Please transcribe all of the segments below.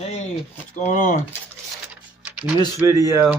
Hey, what's going on? In this video,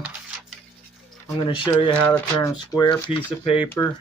I'm going to show you how to turn a square piece of paper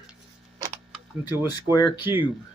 into a square cube.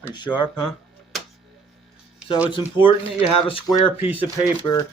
Pretty sharp, huh? So it's important that you have a square piece of paper.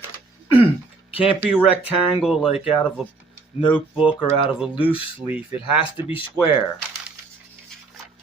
Can't be rectangle like out of a notebook or out of a loose leaf. It has to be square.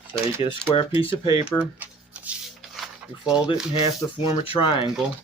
So you get a square piece of paper. You fold it in half to form a triangle.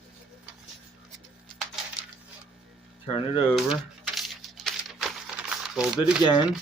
Turn it over. Fold it again.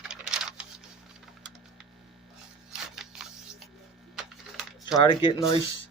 Try to get nice,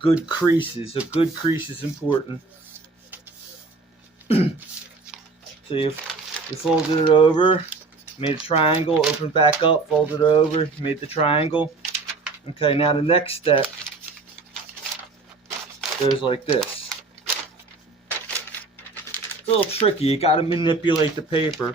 good creases. A good crease is important. So you folded it over, made a triangle, open back up, fold it over, made the triangle. Okay, now the next step goes like this. It's a little tricky. You got to manipulate the paper.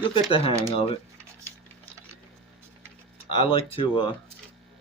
You'll get the hang of it. I like to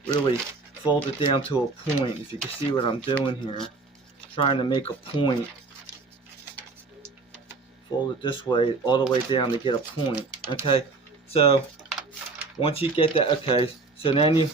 really fold it down to a point. If you can see what I'm doing here, trying to make a point. Fold it this way, all the way down to get a point. Okay, so once you get that, okay, so then you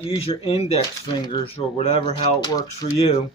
use your index fingers or whatever, how it works for you,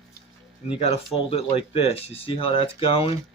and you got to fold it like this. You see how that's going?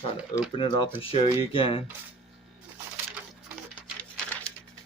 Try to open it up and show you again.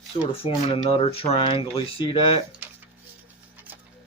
Sort of forming another triangle. You see that?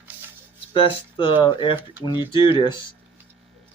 It's best after when you do this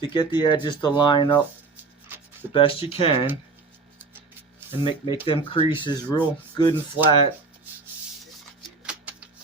to get the edges to line up the best you can and make them creases real good and flat.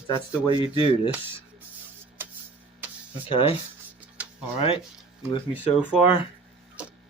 That's the way you do this. Okay. Alright. You with me so far?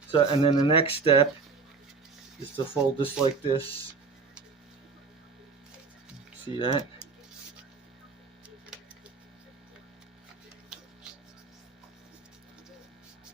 So, and then the next step is to fold this like this. See that?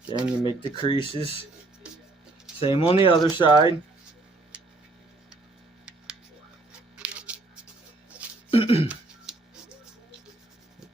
Again, you make the creases. Same on the other side.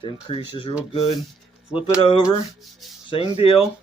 Them creases real good. Flip it over. Same deal.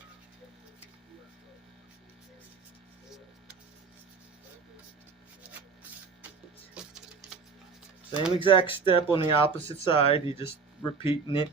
Same exact step on the opposite side. You're just repeating it.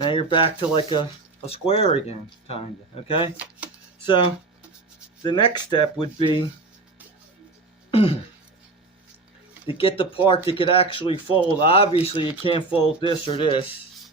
Now you're back to like a square again, kind of. Okay? So the next step would be to get the part that could actually fold. Obviously you can't fold this or this,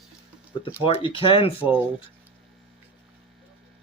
but the part you can fold,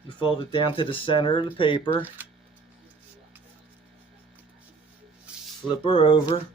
you fold it down to the center of the paper, flip her over,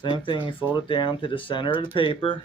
same thing, you fold it down to the center of the paper,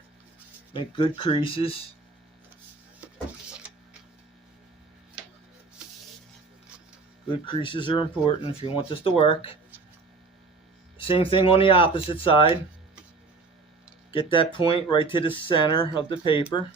make good creases. Good creases are important if you want this to work. Same thing on the opposite side. Get that point right to the center of the paper.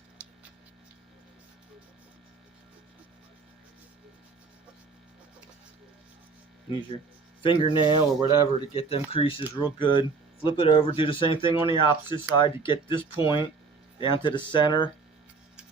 Use your fingernail or whatever to get them creases real good. Flip it over, do the same thing on the opposite side. You get this point down to the center,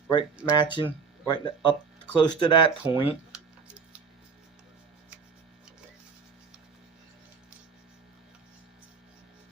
right matching, right up close to that point.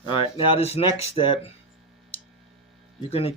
Alright, now this next step,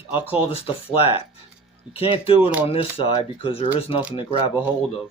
I'll call this the flap. You can't do it on this side because there is nothing to grab a hold of.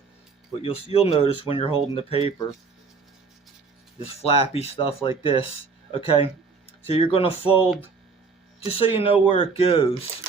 But you'll notice when you're holding the paper, this flappy stuff like this. Okay, so you're going to fold, just so you know where it goes.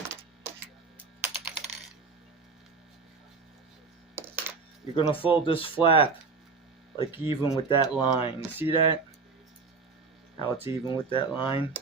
You're going to fold this flap like even with that line. You see that? How it's even with that line.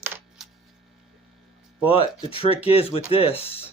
But the trick is with this,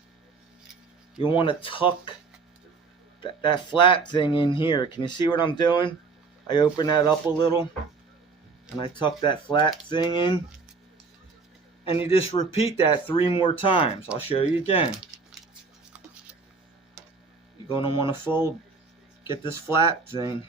you want to tuck that flat thing in here. Can you see what I'm doing? I open that up a little and I tuck that flat thing in, and you just repeat that 3 more times. I'll show you again. You're going to want to get this flat thing,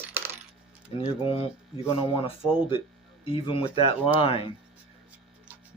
and you're going to want to fold it even with that line.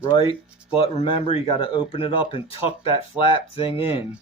right? But remember, you got to open it up and tuck that flap thing in.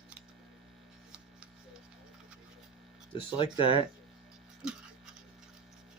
Just like that.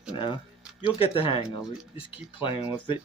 You know, you'll get the hang of it. Just keep playing with it.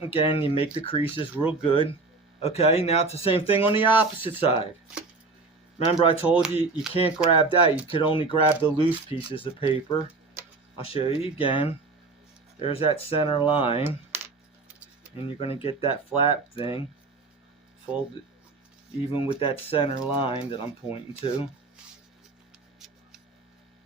Again, you make the creases real good. Okay, now it's the same thing on the opposite side. Remember, I told you you can't grab that. You could only grab the loose pieces of paper. I'll show you again. There's that center line. And you're going to get that flap thing. Fold it even with that center line that I'm pointing to.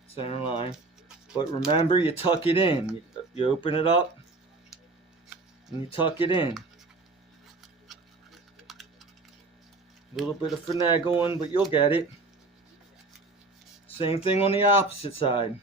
Center line. But remember, you tuck it in. You open it up and you tuck it in. A little bit of finagling, but you'll get it. Same thing on the opposite side.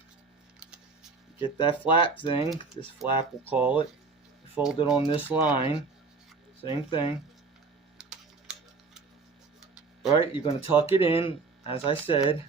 Get that flap thing, this flap we'll call it. Fold it on this line. Same thing. Alright, you're going to tuck it in, as I said.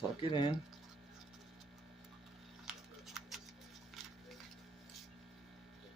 Tuck it in.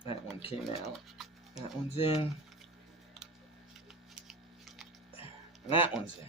That one came out. That one's in. And that one's in.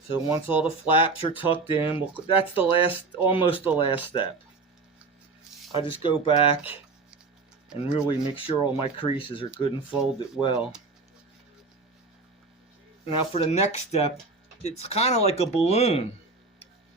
So once all the flaps are tucked in, that's the last, almost the last step. I just go back and really make sure all my creases are good and folded well. Now for the next step, it's kind of like a balloon.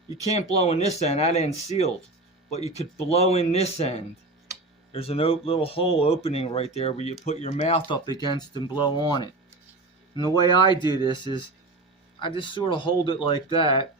You can't blow in this end, that end's sealed. But you could blow in this end. There's a little hole opening right there where you put your mouth up against and blow on it. And the way I do this is, I just sort of hold it like that,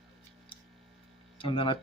and then I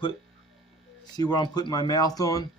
see where I'm putting my mouth on,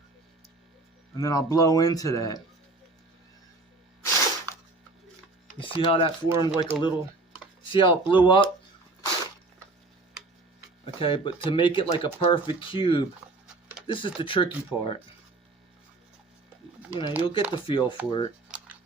and then I'll blow into that. You see how that formed like a little, see how it blew up? Okay, but to make it like a perfect cube, this is the tricky part. You know, you'll get the feel for it,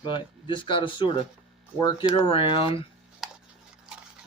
but you just got to sort of work it around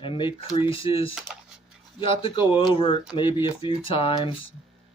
and make creases. You have to go over it maybe a few times,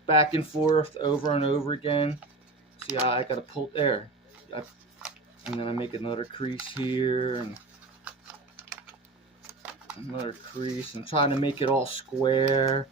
back and forth, over and over again. See how I got to pull there, and then I make another crease here and another crease, and trying to make it all square.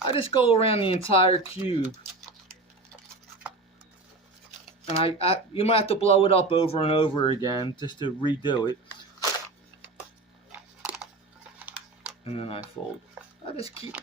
I just go around the entire cube, and you might have to blow it up over and over again just to redo it. And then I fold. I just keep,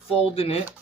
folding it,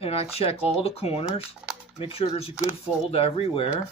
and I check all the corners, make sure there's a good fold everywhere.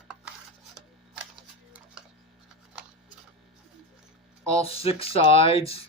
All 6 sides,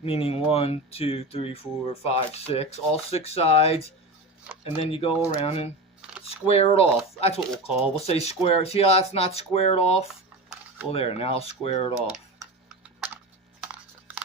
meaning 1, 2, 3, 4, 5, 6, all 6 sides, and then you go around and square it off. That's what we'll call. We'll say square. See how that's not squared off? Well, there. Now I'll square it off.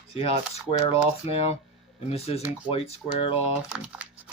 See how it's squared off now? And this isn't quite squared off. And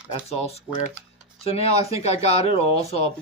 that's all square. So now I think I got it all, so I'll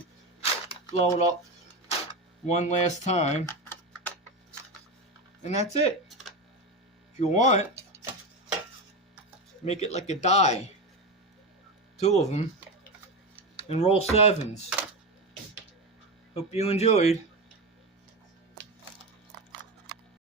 blow it up one last time. And that's it. If you want, make it like a die. 2 of them. And roll 7s. Hope you enjoyed.